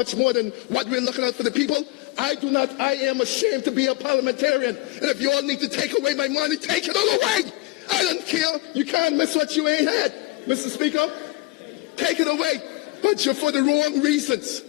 much more than what we're looking at for the people. I am ashamed to be a parliamentarian. And if you all need to take away my money, take it all away. I don't care. You can't miss what you ain't had, Mr. Speaker. Take it away. But you're for the wrong reasons.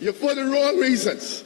You're for the wrong reasons.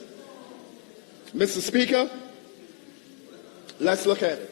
Mr. Speaker, let's look at it.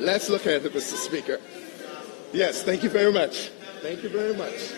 Let's look at it, Mr. Speaker. Yes, thank you very much. Thank you very much.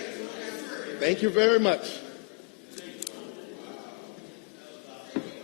Thank you very much.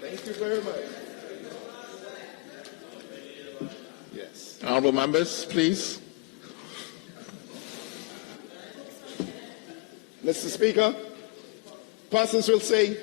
Thank you very much. Yes. Honourable members, please. Mr. Speaker, persons will say,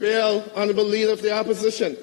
well, Honourable Leader of the Opposition,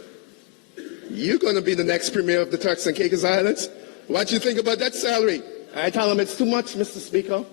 you're going to be the next Premier of the Turks and Caicos Islands. What do you think about that salary? I tell them it's too much, Mr. Speaker.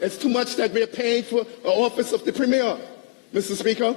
It's too much that we're paying for the office of the Premier, Mr. Speaker.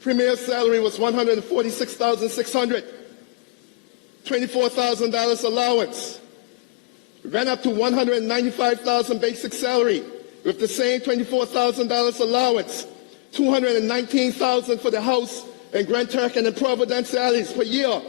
Premier's salary was $146,600, $24,000 allowance. Ran up to $195,000 basic salary with the same $24,000 allowance, $219,000 for the house in Grand Turk and Providence Alleys per year,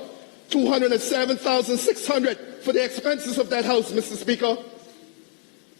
$207,600 for the expenses of that house, Mr. Speaker.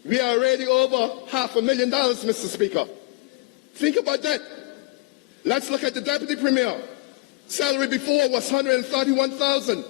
We are already over $500,000, Mr. Speaker. Think about that. Let's look at the Deputy Premier. Salary before was $131,000.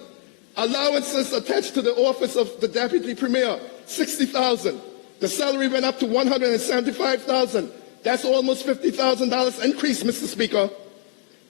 Allowances attached to the office of the Deputy Premier, $60,000. The salary went up to $175,000. That's almost $50,000 increase, Mr. Speaker.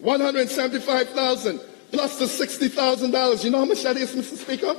$175,000 plus the $60,000. You know how much that is, Mr. Speaker?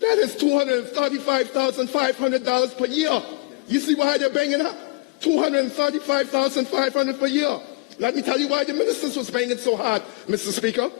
That is $235,500 per year. You see why they're banging up? $235,500 per year. Let me tell you why the ministers was banging so hard, Mr. Speaker.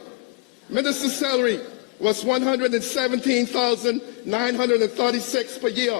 Minister's salary was $117,936 per year.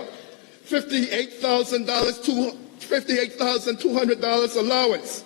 $58,200 allowance.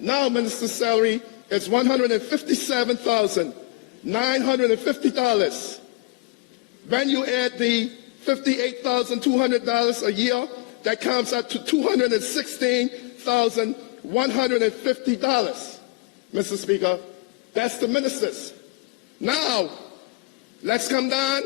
Now minister's salary is $157,950. When you add the $58,200 a year, that comes up to $216,150. Mr. Speaker, that's the ministers. Now, let's come down,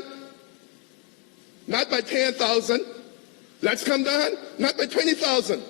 not by 10,000. Let's come down, not by 20,000.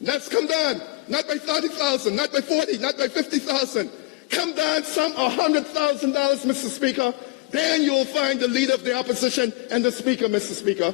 Let's come down, not by 30,000, not by 40, not by 50,000. Come down some $100,000, Mr. Speaker. Then you'll find the Leader of the Opposition and the Speaker, Mr. Speaker.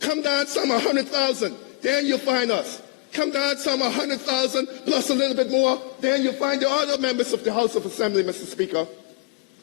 Come down some 100,000, then you'll find us. Come down some 100,000 plus a little bit more, then you'll find the other members of the House of Assembly, Mr. Speaker.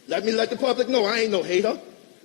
Let me let the public know I ain't no hater,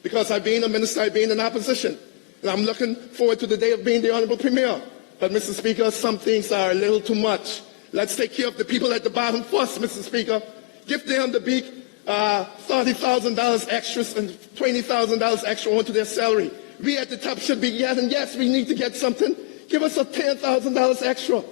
because I've been a minister, I've been in opposition. And I'm looking forward to the day of being the Honourable Premier. But, Mr. Speaker, some things are a little too much. Let's take care of the people at the bottom first, Mr. Speaker. Give them the big $30,000 extras and $20,000 extra onto their salary. We at the top should be getting, yes, we need to get something. Give us a $10,000 extra.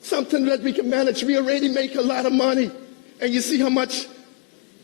Something that we can manage. We already make a lot of money. And you see how much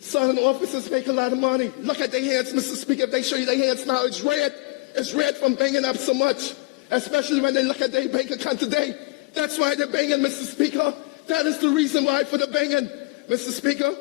Southern officers make a lot of money. Look at their hands, Mr. Speaker. If they show you their hands now, it's red. It's red from banging up so much, especially when they look at their bank account today. That's why they're banging, Mr. Speaker. That is the reason why for the banging, Mr. Speaker.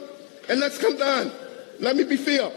And let's come down. Let me be fair.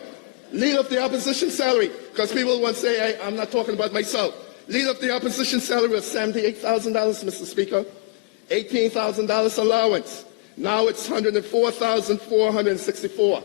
Leader of the Opposition salary, because people want to say I'm not talking about myself. Leader of the Opposition salary was $78,000, Mr. Speaker. $18,000 allowance. Now it's $104,464.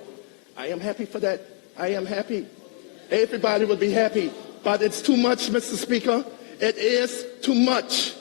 I am happy for that. I am happy. Everybody will be happy. But it's too much, Mr. Speaker. It is too much.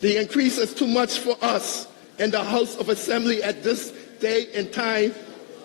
The increase is too much for us in the House of Assembly at this day and time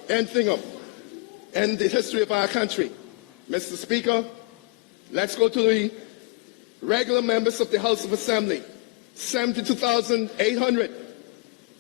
and in the history of our country. Mr. Speaker, let's go to the regular members of the House of Assembly. $72,800,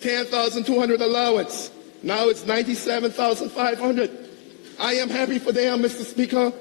$10,200 allowance. Now it's $97,500. I am happy for them, Mr. Speaker.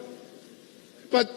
But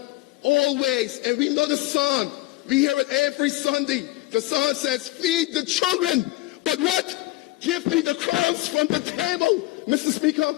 always, and we know the song, we hear it every Sunday. The song says, feed the children. But what? Give me the crumbs from the table. Mr. Speaker,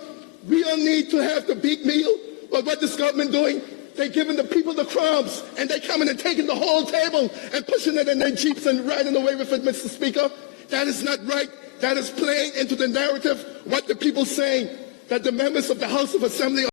we don't need to have the big meal. But what is government doing? They're giving the people the crumbs, and they're coming and taking the whole table and pushing it in their Jeeps and riding away with it, Mr. Speaker. That is not right. That is playing into the narrative what the people saying, that the members of the House of Assembly